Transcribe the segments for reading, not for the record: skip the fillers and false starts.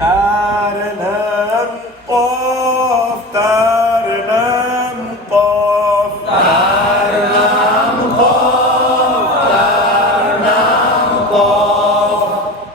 আর নাম কফ, তার নাম কফ, তার নাম কফ, তার নাম কফ।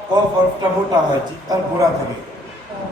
কফ হরফটা মোটা হয় জিহ্বার গোড়া থেকে,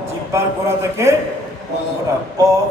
জিহ্বার গোড়া থেকে মোটা। কফ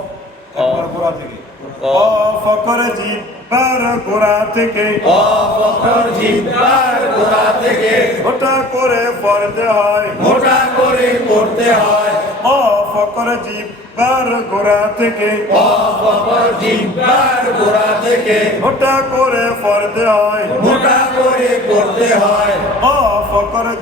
একবার গোড়া থেকে, কফ করে জিহ্বার গোড়া থেকে, কফ অক্ষর জিহ্বার গোড়া থেকে মোটা করে পড়তে হয়, মোটা করে পড়তে হয়। কফ করে জিহ্বার গোড়া থেকে, কফ অক্ষর জিহ্বার গোড়া থেকে মোটা করে পড়তে হয়, মোটা করে পড়তে হয়। কফ করে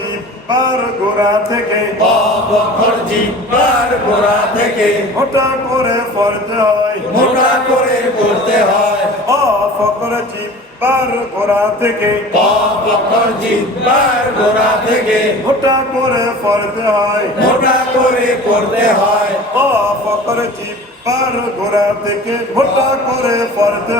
জিহ্বার গোড়া থেকে, কফ অক্ষর জিহ্বার গোড়া থেকে মোটা করে পড়তে হয়, মোটা করে পড়তে হয়। কফ করে জিহ্বার গোড়া থেকে, কফ অক্ষর জিহ্বার গোড়া থেকে মোটা করে পড়তে হয়, মোটা করে পড়তে হয়। কফ করে জিহ্বার গোড়া থেকে, মোটা করে পড়তে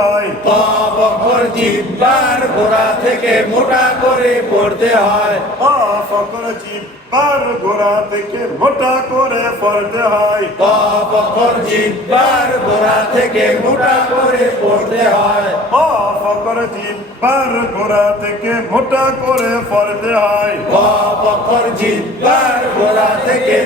হয়, কফ অক্ষর জিহ্বার গোড়া থেকে মোটা করে পড়তে হয়। কফ করে জিহ্বার গোড়া থেকে, মোটা করে পড়তে হয়, কফ অক্ষর জিহ্বার গোড়া থেকে মোটা করে পড়তে হয়। কফ করে জিহ্বার গোড়া থেকে, মোটা করে পড়তে হয়, কফ অক্ষর জিহ্বার গোড়া থেকে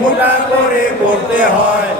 মোটা করে পড়তে হয়।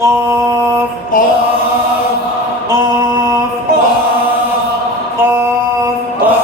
কফ কফ কফ কফ কফ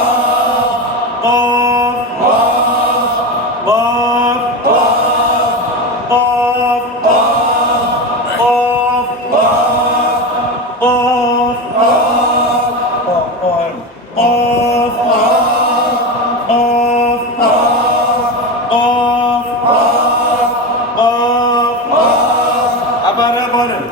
আবার বলেন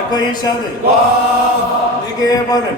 একই সাথে দিকে বলেন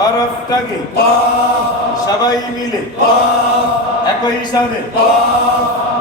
হরফটাকে সবাই মিলে একই সাথে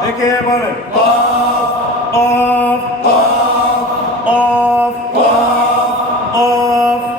দেখে বলেন কফ কফ কফ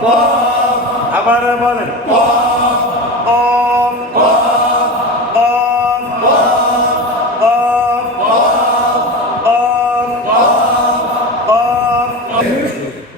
আবার বলেন কফ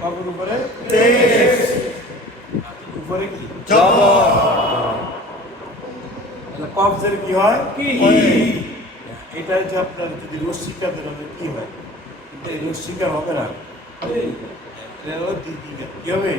কফের উপরে উপরে কি কফজের কি হয় এটা যে আপনার যদি রস্বীকার দেন কি হয়, কিন্তু এই রস্বীকার হবে না, এটা হলো দীর্ঘিকা। কি হবে?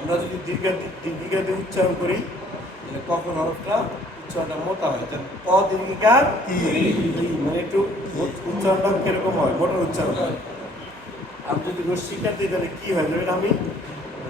আমরা যদি দীর্ঘিকা দিয়ে উচ্চারণ করি তাহলে কফের হরফটা উচ্চারণটা মোটা হয়, ক দীর্ঘিকার মানে একটু উচ্চারণটা কিরকম হয়, মোটা উচ্চারণ হয়। আমি যদি রস্বীকার দিই তাহলে কি হয়, ধরেন আমি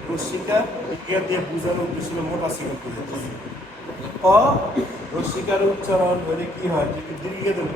রস্বীকার দীর্ঘিকা দিয়ে বোঝানোর উদ্দেশ্য মোটা শিকার করতেছি। ক রস্বীকার উচ্চারণ হলে কি হয়, যদি দীর্ঘিকা দেন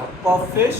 আর কফেশ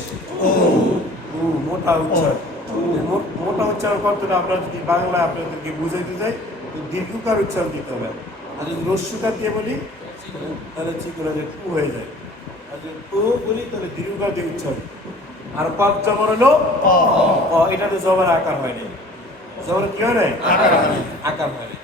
মোটা উচ্চারণ, মোটা উচ্চারণ করতে হলে আমরা যদি বাংলা আপনাদেরকে বুঝাইতে যাই তো দীর্ঘকার উচ্চারণ দিতে হবে। আর যদি রস্যকার দিয়ে বলি তাহলে ঠিক করে যে টু হয়ে যায়, আর যদি টু বলি তাহলে দীর্ঘকার দিয়ে উচ্চারণ। আর কফ জবর হলো এটাতে জবর আকার হয়নি, জবর কি হয় নাই আকার হয়।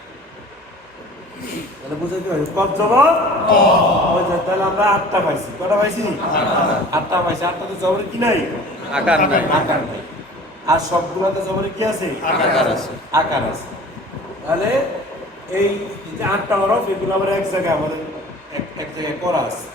তাহলে বুঝাইতে পারি কফ জবর তাহলে আমরা আটটা পাইছি, কটা পাইছি? আটটা পাইছি। আটটাতে জবর কি নাই আকার নাই। আকার নাই। আর সবগুলোতে জবরে কি আছে আকার আছে। আকার আছে। তাহলে এই যে আটটা হরফ এগুলো আবার এক জায়গায় আমাদের এক জায়গায় করা আছে,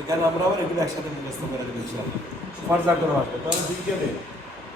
এখানে আমরা আবার এগুলো একসাথে মুখস্থ করে দেবো ইনশাআল্লাহ। ফারজা করে আসবে তাহলে দুইটা দে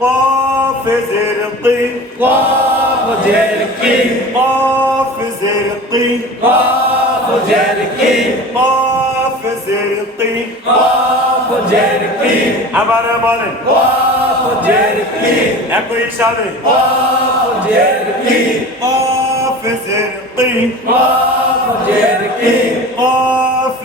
قاف زر قي কফ জের কি قاف زر قي কফ জের কি قاف زر قي কফ জের কি আবার বলেন কফ জের কি একই সাথে কফ জের কি قاف زر قي কফ জের কি قاف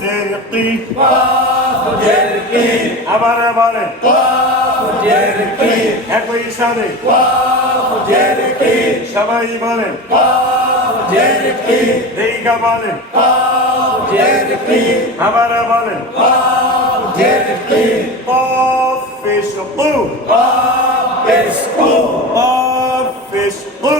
زر قي কফ জের কি আবার বলেন কফ জের কি একই সাথে কফ জের কি সবাই বলেন কফ জের কি দীর্ঘ বলেন কফ জের কি আবার বলেন কফ জের কি قاف فيش قو কফ পেশ কু قاف فيش قو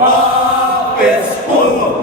কফ পেশ কু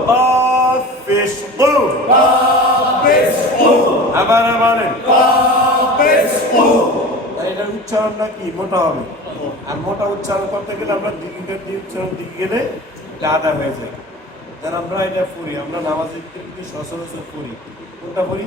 قاف فيش قو কফ পেশ কু আবার বলেন কফ আর এটার উচ্চারণটা কি মোটা হবে। আর মোটা উচ্চারণ করতে গেলে আমরা দিকে উচ্চারণ দিকে গেলে এটা আদা হয়ে যায়। যারা আমরা এটা পড়ি, আমরা নামাজের ক্ষেত্রে সচরাচর পড়ি, কোনটা পড়ি?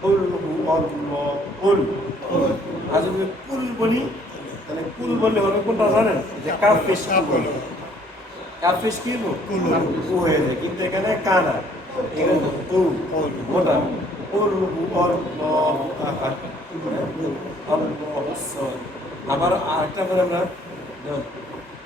কুল হু আল্লাহ কুল। আর যদি কুল বলি তাহলে কুল বললে হবে কোনটা জানেন? যে কাফ পেশ বলে। কাফ পেশ কি কু হয়ে যায়, কিন্তু এখানে কানা, এখানে কু মোটা। কুল হু আল্লাহ আহাদ আল্লাহুস সামাদ। আবার আরেকটা বলে আমরা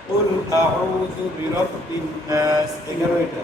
কুল আউযু বিরাব্বিন নাস, এখানে এটা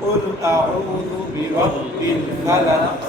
কুল আউযু বিরাব্বিল ফালাক।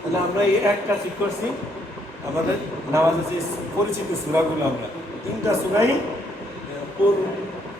তাহলে আমরা এই একটা ঠিক করছি। আমাদের নামাজের যে পরিচিত সূরাগুলো, আমরা তিনটা সূরাই কুল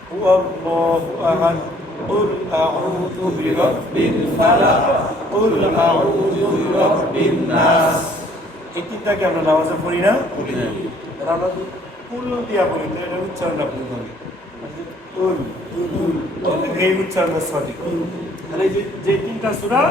হুয়াল্লাহু আহাদ, কুল আউযু বিরাব্বিল ফালাক, কুল আউযু বিরাব্বিন নাস। এই তিনটাকে আমরা নামাজে পড়ি না? আর আমরা কুল দিয়া পড়ি, তো এটার উচ্চারণটা ভুল হবে। কুল এই উচ্চারণটা সঠিক। তাহলে এই যে তিনটা সূরা,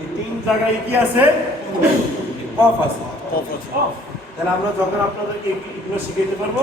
এই তিন জায়গায় কি আছে? কফ আছে। তাহলে আমরা যখন আপনাদেরকে এগুলো শিখাইতে পারবো,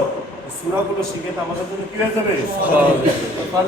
সূরাগুলো শিখাইতে আমাদের জন্য কি হয়ে যাবে?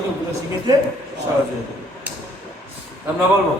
এগুলো শিখাইতে সহজ হয়ে যাবে। আমরা বলবো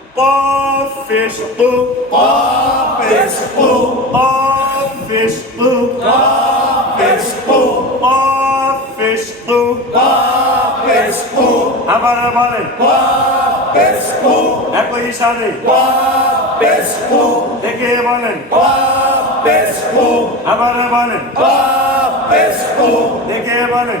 কফ পেশ কু, কফ পেশ কু, কফ পেশ কু, কফ পেশ কু, কফ পেশ কু, কফ পেশ কু। আবার বলেন কফ পেশ কু, একই সাথে কফ পেশ কু। দেখে বলেন কফ পেশ কু। আবার বলেন কফ পেশ কু। দেখে বলেন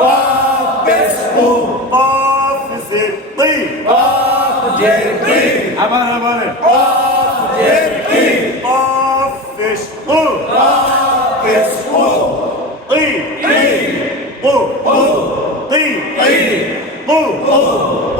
কফ পেশ কু। কফ জের তি, কফ জের তি। আবার বলেন কফ জের তি। কফ পেশ কু, কফ পেশ কু। তি তি কু কু তি তি কু কু।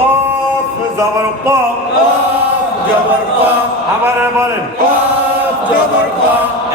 কফ জবর ক, কফ জবর ক। আবার বলেন কফ জবর ক।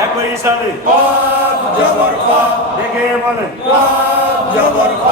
একই সাথে কফ জবর ক। দেখে বলেন কফ জবর ক।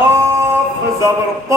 কফ জবর ক,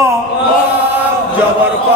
কফ জবর ক।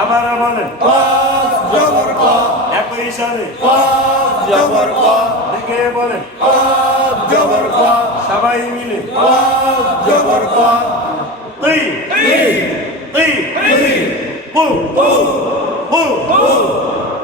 আবার বলেন কফ জবর ক। একই সাথে কফ জবর ক। দেখে বলেন কফ জবর ক। সবাই মিলে কফ জবর ক। তি তি তি তি কু কু কু কু।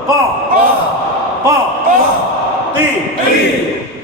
ক ক ক তি তি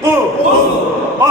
কু কু ক।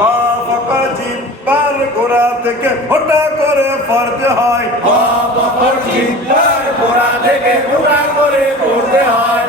কফ কা জিব্বার গোড়া থেকে ফোঁটা করে পড়তে হয়। কফ অক্ষর জিহ্বার গোড়া থেকে মোটা করে পড়তে হয়।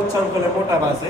উচ্চারণ করলে মোটা বাজে,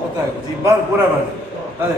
কোথায় জিব্বার গোড়া বাজে। তাহলে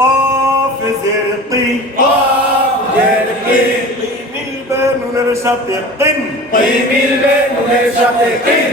কফ জের তি, কফ জের কি। তি মিলবে নুনের সাথে তিন। কি মিলবে নুনের সাথে তিন।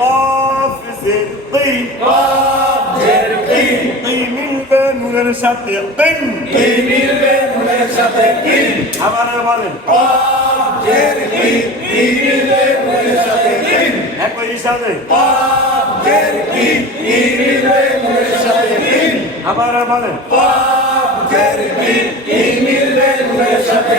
কফ জের তি, কফ জের কি। তি মিলবে নুনের সাথে তিন। কি মিলবে নুনের সাথে তিন। আবার বলেন কফ জের কি। কি মিলবে নুনের সাথে তিন। একই সাথে কফ জের কি। কি মিলবে নুনের সাথে তিন। আবার বলেন কফ জের কি। কি মিলবে নুনের সাথে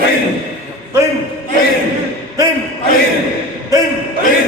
তিন। তিন তিন তিন তিন তিন তিন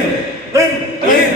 তিন তিন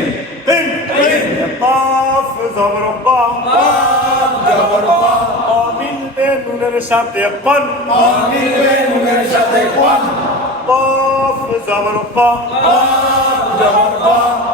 তিন তিন। কফ জবর ক, কফ জবর ক। ক মিলবে নুনের সাথে কন। কফ মিলবে নুনের সাথে কোন। কফ জবর ক, কফ জবর ক।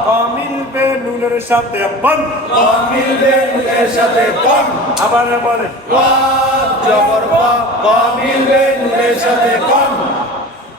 ক মিলবে নুনের সাথে কন। কফ মিলবে নুনের সাথে কোন। আবার বলেন কফ জবর ক। কফ মিলবে নুনের সাথে কোন।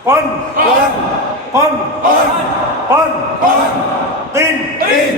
কন কোন কন কোন কন কোন। তিন তিন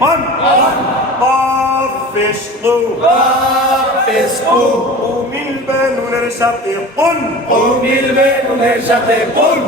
কন। কোন। কফ পেশ কু, কফ পেশ কু। কু মিলবে নুনের সাথে কুন। কু মিলবে নুনের সাথে কোন।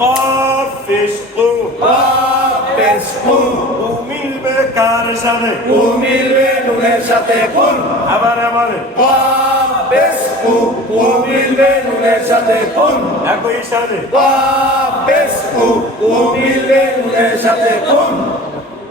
কফ পেশ কু, কফ পেশ কু। কু মিলবে কার সাথে? কু মিলবে নুনের সাথে কোন। আবার বলেন কফ পেশ কু। কু মিলবে নুনের সাথে কোন। একই সাথে কফ পেশ কু। কু মিলবে নুনের সাথে কোন।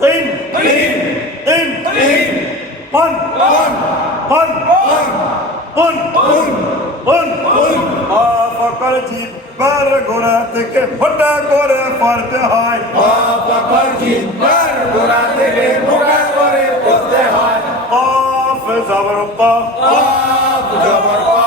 তিন তিন তিন তিন কন কোন কন কোন কন কোন কন কোন। কফ অক্ষর জিহ্বার গোড়া থেকে ফোঁটা করে পড়তে হয়। কফ অক্ষর জিহ্বার গোড়া থেকে মোটা করে পড়তে জবর ক কফ জবর ক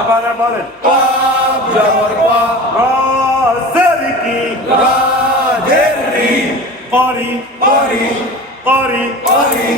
আবার বলেন কফ জবর ক র জের কি রা জের রি করি করি করি করি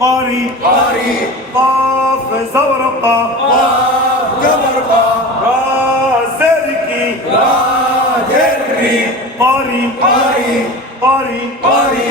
করি করি কফ জবর ক কফ জবর ক র জের কি রা জের রি করি করি করি করি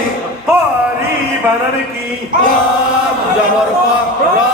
করি বানান কি কফ জবর ক রা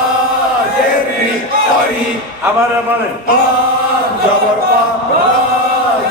জের রি করি আবার বলেন কফ জবর ক রা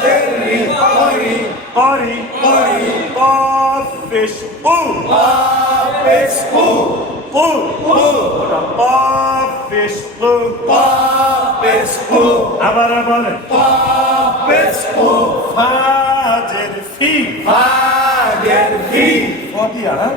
জের রি করি করি করি কফ পেশ উ কফ পেশ কু উ কু কফ পেশ উ কফ পেশ কু আবার বলেন কফ পেশ কু ফাজের ফি ফাজের ফি ফদিয়া না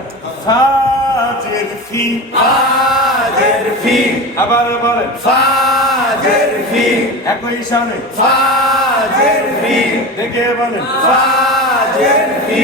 ফাজের ফি ফাজের ফি আবার বলেন ফাজের ফি একই সামনে ফাজের ফি দেখে বলেন ফাজের ফি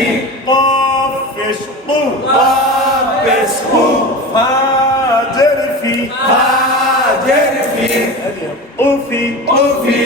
কফ পেশ উ কফ পেশ কু ফাজের ফি ফাজের ফি উফি উফি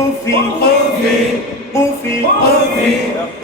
উফি উফি উফি উফি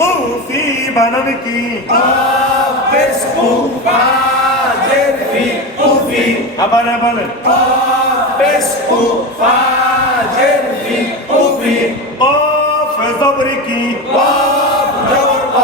উফি বানান কি কফ পেশ কু ফাজের ফি উফি আবার বলেন কফ পেশ কু ফাজের ফি উফি কফ জবর কি কফ জবর ক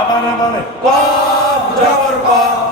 আবার বলেন কফ জবর ক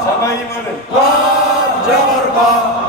সবাই বলেন কফ জবর ক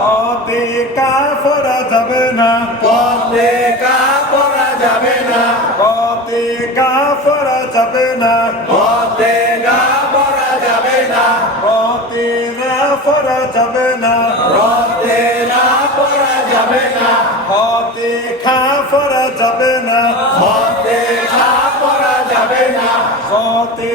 কতে কাফরা যাবে না কতে কা পড়া যাবে না কতে কাফরা যাবে না কতে গা পড়া যাবে না কতে রাফরা যাবে না রতে না পড়া যাবে না কতে খাফরা যাবে না কতে খা পড়া যাবে না কতে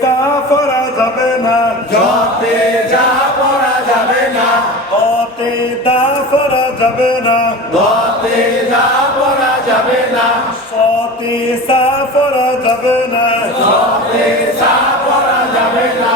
জাফরা যাবে না যতে যা পড়া যাবে না কতে দাফরা যাবে না দতে যা পড়া যাবে না সতে সাফরা যাবে না দতে সা পড়া যাবে না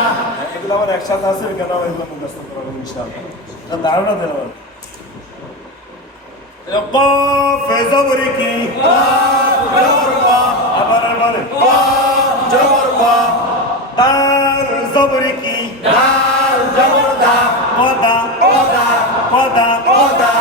এগুলো আমার একসাথে আছে কেন এগুলো মুখস্থ করবো ইনশাআল্লাহ ধারণা দিলাম কফ জবর কি কফ জবর ক আবার বলেন কফ জবর ক দাল জবর কি দাল জবর দা কদা কদা কদা কদা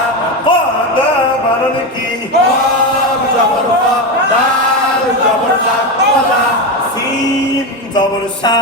কদা বানান কি কফ জবর ক দাল জবর দা কদা সিন জবর সা